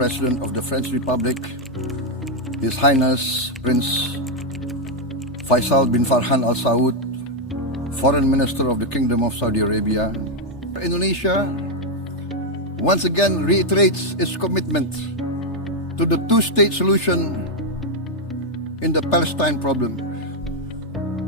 President of the French Republic, His Highness Prince Faisal bin Farhan Al Saud, Foreign Minister of the Kingdom of Saudi Arabia. Indonesia once again reiterates its commitment to the two-state solution in the Palestine problem.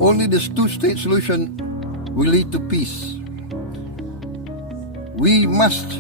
Only this two-state solution will lead to peace. We must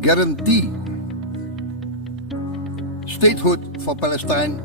guarantee statehood for Palestine,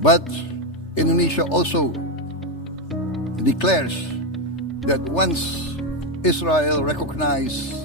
but Indonesia also declares that once Israel recognizes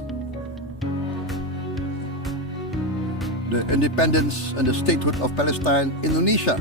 the independence and the statehood of Palestine, Indonesia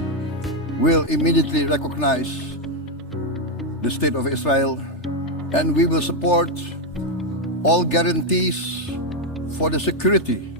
will immediately recognize the state of Israel, and we will support all guarantees for the security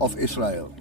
of Israel.